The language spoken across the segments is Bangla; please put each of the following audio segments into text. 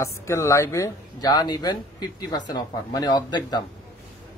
আজকের লাইভে যা নিবেন 50% অফার, মানে অর্ধেক দাম।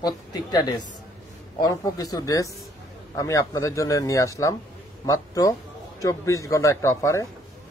প্রত্যেকটা ড্রেস, অল্প কিছু ড্রেস আমি আপনাদের জন্য নিয়ে আসলাম মাত্র 24 ঘন্টা একটা অফারে।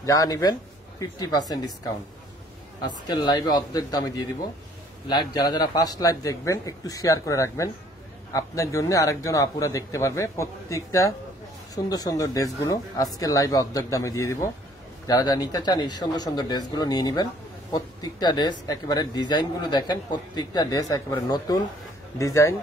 যা নিবেন 50% ডিসকাউন্ট। আজকের লাইভে অর্ধেক দামে দিয়ে দিব। লাইভ যারা যারা ফার্স্ট লাইভ দেখবেন একটু শেয়ার করে রাখবেন, আপনার জন্য আরেকজন আপুরা দেখতে পারবে। প্রত্যেকটা সুন্দর সুন্দর ড্রেসগুলো আজকের লাইভে অর্ধেক দামে দিয়ে দিব। যারা যারা নিতে চান এই সুন্দর সুন্দর ড্রেসগুলো নিয়ে নেবেন। প্রত্যেকটা ড্রেস একেবারে ডিজাইনগুলো দেখেন, প্রত্যেকটা ড্রেস একেবারে নতুন ডিজাইন,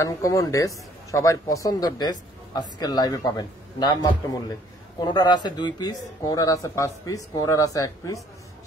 আনকমন ড্রেস, সবার পছন্দের ড্রেস আজকের লাইভে পাবেন নাম মাত্র মূল্যে। কোনোটার আছে 2 পিস, কোনোটার আছে 5 পিস, কোনোটার আছে 1 পিস।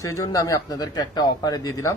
সেই জন্য আমি আপনাদেরকে একটা অফারে দিয়ে দিলাম।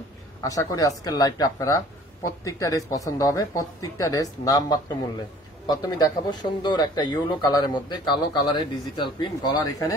আশা করি আজকের লাইভটা আপনারা প্রত্যেকটা ড্রেস পছন্দ হবে, প্রত্যেকটা ড্রেস নাম মাত্র মূল্যে। প্রথমে দেখাবো সুন্দর একটা ইয়েলো কালারের মধ্যে কালো কালারের ডিজিটাল প্রিন্ট। গলার এখানে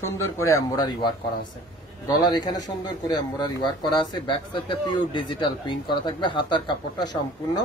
সুন্দর করে এমব্রয়ডারি ওয়ার্ক করা আছে, গলার এখানে সুন্দর করে এমব্রয়ডারি ওয়ার্ক করা আছে। ব্যাক সাইডটা পিওর ডিজিটাল প্রিন্ট করা থাকবে। হাতার কাপড়টা সম্পূর্ণ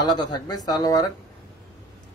আলাদা থাকবে। সালোয়ার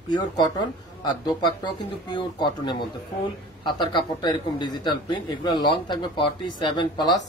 পিওর কটন আর দোপাট্টাও কিন্তু পিওর কটনের মধ্যে। ফুল হাতার কাপড়টা এরকম ডিজিটাল প্রিন্ট। এগুলো লং থাকবে 47 প্লাস,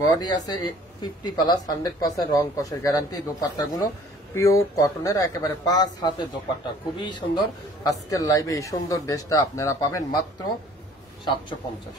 বডি আছে 50 প্লাস, 100% রং কষের গ্যারান্টি। দোপাট্টাগুলো পিওর কটনের একেবারে 5 হাতের দোপাট্টা, খুবই সুন্দর। আজকের লাইভে এই সুন্দর ড্রেসটা আপনারা পাবেন মাত্র 750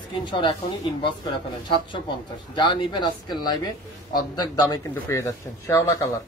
স্ক্রিনশট এখনই ইনবক্স করে ফেলেন। 750 যা নিবেন আজকের লাইভে অর্ধেক দামে কিন্তু পেয়ে যাচ্ছেন। শেওলা কালার,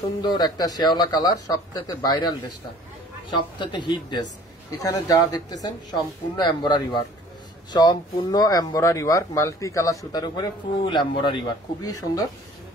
সুন্দর একটা শেওলা কালার, সবথেকে ভাইরাল ড্রেসটা, সবথেকে হিট ড্রেস। এখানে যা দেখতেছেন সম্পূর্ণ এমব্রয়ডারি ওয়ার্ক, সম্পূর্ণ এমব্রয়ডারি ওয়ার্ক, মাল্টি কালার সুতার উপরে ফুল এমব্রয়ডারি ওয়ার্ক, খুবই সুন্দর।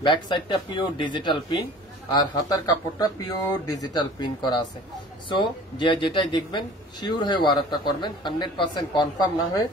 ব্যাক সাইডটা পিওর ডিজিটাল প্রিন্ট আর হাতার কাপড়টা পিওর ডিজিটাল প্রিন্ট করা আছে। সো যে যেটাই দেখবেন শিওর হয়ে অর্ডারটা করবেন, 100% কনফার্ম না হয়ে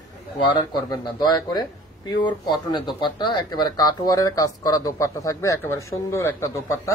অর্ডার করবেন না দয়া করে। পিওর কটনের দোপাট্টা, একেবারে কাটওয়ারের কাজ করা দোপাট্টা থাকবে, একেবারে সুন্দর একটা দোপাট্টা।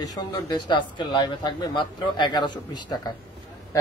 এই সুন্দর ড্রেসটা আজকের লাইভে থাকবে মাত্র 1120 টাকায়।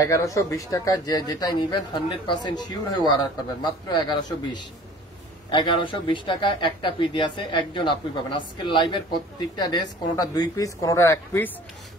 1120 টাকা যে যেটাই নিবেন 100% শিওর হয়ে অর্ডার করবেন মাত্র 1120 টাকায়। একটা পিডি আছে, একজন আপনি পাবেন। আজকের লাইভের প্রত্যেকটা ড্রেস কোনোটা 2 পিস, কোনোটা 1 পিস,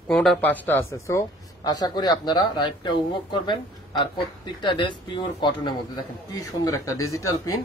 কোনোটার 5টা আছে। সো আশা করি আপনারা লাইভটা উপভোগ করবেন। আর প্রত্যেকটা ড্রেস পিওর কটনের মধ্যে দেখেন কি সুন্দর একটা ডিজিটাল প্রিন্ট।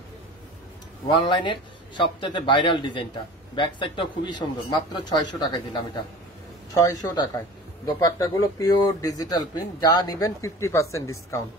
অনলাইনের সবচেয়ে ভাইরাল ডিজাইনটা, ব্যাক সাইডটাও খুবই সুন্দর। মাত্র 600 টাকায় দিলাম এটা, 600 টাকায়। দোপাট্টাগুলো পিওর ডিজিটাল প্রিন্ট। যা নিবেন 50% ডিসকাউন্ট।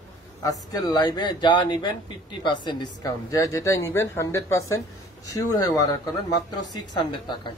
আজকের লাইভে যা নিবেন 50% ডিসকাউন্ট। যে যেটাই নিবেন 100% শিওর হয়ে অর্ডার করবেন মাত্র 600 টাকায়।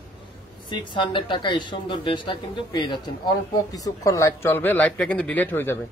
600 টাকা এই সুন্দর ড্রেসটা কিন্তু পেয়ে যাচ্ছেন। অল্প কিছুক্ষণ লাইভ চলবে, লাইভটা কিন্তু ডিলেট হয়ে যাবে।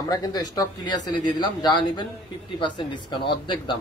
আমরা কিন্তু স্টক ক্লিয়ার সেলে দিয়ে দিলাম। যা নিবেন 50% ডিসকাউন্ট, অর্ধেক দাম।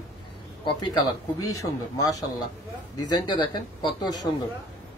কফি কালার, খুবই সুন্দর মাশাআল্লাহ। ডিজাইনটা দেখেন কত সুন্দর।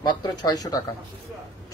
মাত্র 600 টাকা,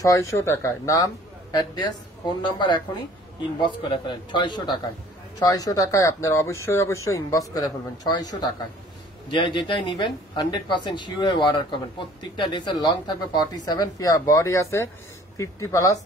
600 টাকায়। নাম, অ্যাড্রেস, ফোন নাম্বার এখনই ইনবক্স করে ফেলেন। 600 টাকায়, 600 টাকায় আপনারা অবশ্যই ইনবক্স করে ফেলবেন। 600 টাকায় যে যেটাই নিবেন 100% শিওর হয়ে অর্ডার করবেন। প্রত্যেকটা ড্রেসের লং থাকবে 47, বডি আছে 50 প্লাস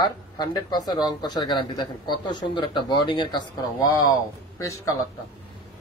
আর 100% রং কষার গ্যারান্টি। দেখেন কত সুন্দর একটা বর্ডিং এর কাজ করা। ওয়াও, ফ্রেশ কালারটা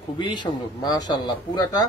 খুবই সুন্দর মাশাআল্লাহ। পুরাটা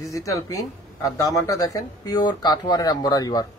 ডিজিটাল প্রিন্ট আর দামানটা দেখেন পিওর কাঠওয়ারের এমব্রয়ডারি ওয়ার্ক,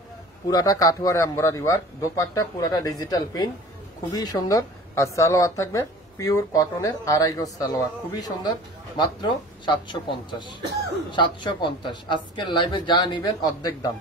পুরাটা কাঠওয়ারের এমব্রয়ডারি ওয়ার্ক। দোপাট্টা পুরাটা ডিজিটাল প্রিন্ট, খুবই সুন্দর। আর সালোয়ার থাকবে পিওর কটনের আড়াই গজ সালোয়ার, খুবই সুন্দর। মাত্র 750। আজকের লাইভে যা নিবেন অর্ধেক দাম।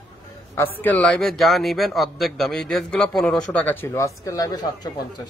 আজকের লাইভে যা নিবেন অর্ধেক দাম। এই ড্রেসগুলো 1500 টাকা ছিল, আজকের লাইভে 750।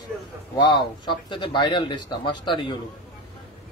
ওয়াও, সবচেয়ে ভাইরাল ড্রেসটা মাস্টার ইয়েলো,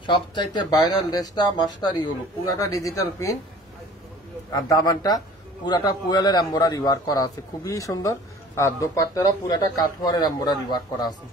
সবচাইতে ভাইরাল ড্রেসটা মাস্টার ইয়েলো। পুরাটা ডিজিটাল প্রিন্ট আর দামানটা পুরাটা পুয়েলের এমব্রয়ডারি ওয়ার্ক করা আছে, খুবই সুন্দর। আর দোপাট্টারা পুরাটা কাঠওয়ারের এমব্রয়ডারি ওয়ার্ক করা আছে।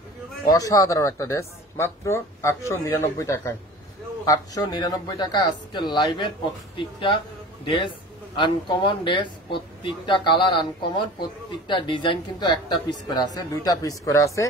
অসাধারণ একটা ড্রেস, মাত্র 899 টাকায়। 899 টাকায় আজকের লাইভের প্রত্যেকটা ড্রেস আনকমন ড্রেস, প্রত্যেকটা কালার আনকমন, প্রত্যেকটা ডিজাইন কিন্তু একটা পিস করে আছে, 2টা পিস করে আছে।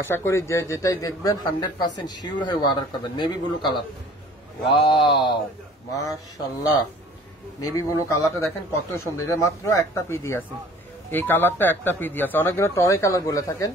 আশা করি যে যেটাই দেখবেন 100% শিওর হয়ে অর্ডার করবেন। নেভি ব্লু কালার, ওয়াও মাশাআল্লাহ। নেভি ব্লু কালারটা দেখেন কত সুন্দর। এটা মাত্র একটা পিডি আছে, এই কালারটা একটা পিডি আছে। অনেকজন টরে কালার বলে থাকেন,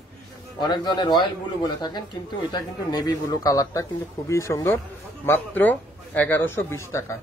অনেকজনে রয়্যাল ব্লু বলে থাকেন, কিন্তু এটা কিন্তু নেভি ব্লু কালারটা কিন্তু খুবই সুন্দর। মাত্র 1120 টাকা,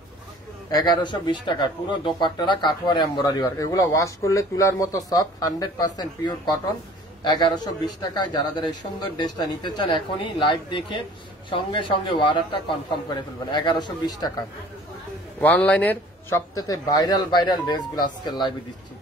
1120 টাকা। পুরো দোপাট্টারা কাঠওয়ার এমব্রয়ডারি ওয়ার্ক। এগুলো ওয়াশ করলে তুলার মতো সফট, 100% পিওর কটন। 1120 টাকায় যারা যারা এই সুন্দর ড্রেসটা নিতে চান এখনই লাইভ দেখে সঙ্গে সঙ্গে অর্ডারটা কনফার্ম করে ফেলবেন। 1120 টাকা। অনলাইনের সবথেকে ভাইরাল ড্রেসগুলো আজকে লাইভে দিচ্ছি।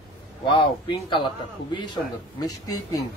ওয়াও, পিঙ্ক কালারটা খুবই সুন্দর, মিষ্টি পিঙ্ক,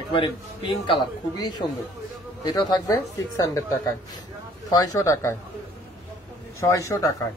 একেবারে পিঙ্ক কালার, খুবই সুন্দর। এটাও থাকবে 600 টাকায়, 600 টাকায়, 600 টাকায়।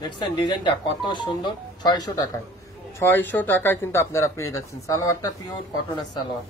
দেখছেন ডিজাইনটা কত সুন্দর, 600 টাকায়, 600 টাকায় কিন্তু আপনারা পেয়ে যাচ্ছেন। সালোয়ারটা পিওর কটনের সালোয়ার,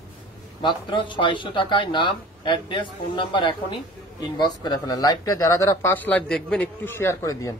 মাত্র 600 টাকায়। নাম, অ্যাড্রেস, ফোন নাম্বার এখনই ইনবক্স করে ফেলেন। লাইভটা যারা ফার্স্ট লাইভ দেখবেন একটু শেয়ার করে দিন,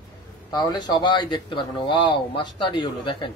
তাহলে সবাই দেখতে পারবেন। ওয়াও, মাস্টারি হলো, দেখেন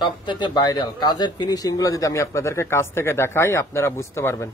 সবথেকে ভাইরাল। কাজের ফিনিশিং গুলো যদি আমি আপনাদেরকে কাছ থেকে দেখাই আপনারা বুঝতে পারবেন।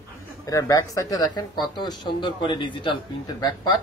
এটার ব্যাক সাইডটা দেখেন কত সুন্দর করে ডিজিটাল প্রিন্টের ব্যাক পার্ট,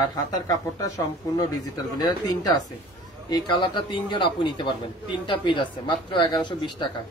আর হাতার কাপড়টা সম্পূর্ণ ডিজিটাল। এটা 3টা আছে, এই কালারটা 3 জন আপু নিতে পারবেন। 3টা পিস আছে, মাত্র 1120 টাকায়,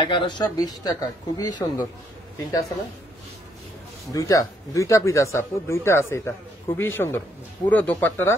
1120 টাকায়, খুবই সুন্দর। 3টা আছে না, দুইটা পিস আছে আপু, 2টা আছে। এটা খুবই সুন্দর, পুরো দোপাট্টারা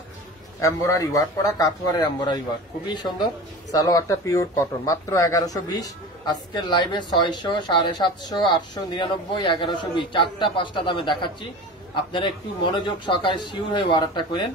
এমব্রয়ডারি ওয়ার্ক করা, কাঠওয়ারের এমব্রয়ডারি ওয়ার্ক, খুবই সুন্দর। সালোয়ারটা পিওর কটন, মাত্র 1120। আজকের লাইভে 600, 750, 899, 1120, 4টা 5টা দামে দেখাচ্ছি। আপনারা একটু মনোযোগ সহকারে শিওর হয়ে অর্ডারটা করেন।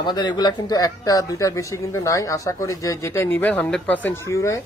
আমাদের এগুলা কিন্তু 1টা 2টার বেশি কিন্তু নাই। আশা করি যে যেটাই নিবেন 100% শিওর হয়ে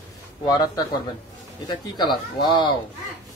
অর্ডারটা করবেন। এটা কি কালার, ওয়াও,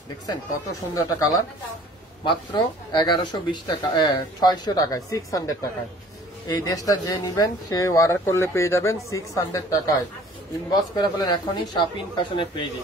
দেখছেন কত সুন্দর একটা কালার। মাত্র 1120 টাকা, 600 টাকায়, 600 টাকায়। এই ড্রেসটা যে নিবেন সে অর্ডার করলে পেয়ে যাবেন 600 টাকায়। ইনবক্স করে ফেলেন এখনই শাপিন ফ্যাশনের পেজে,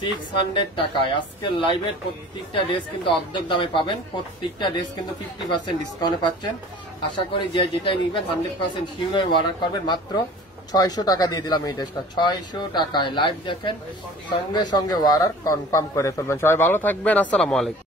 600 টাকায়। আজকের লাইভের প্রত্যেকটা ড্রেস কিন্তু অর্ধেক দামে পাবেন, প্রত্যেকটা ড্রেস কিন্তু 50% ডিসকাউন্টে পাচ্ছেন। আশা করি যে যেটাই নিবেন 100% শিওর হয়ে অর্ডার করবেন। মাত্র 600 টাকা দিয়ে দিলাম এই ড্রেসটা, 600 টাকায়। লাইভ দেখেন, সঙ্গে সঙ্গে অর্ডার কনফার্ম করে ফেলবেন। সবাই ভালো থাকবেন, আসসালামু আলাইকুম।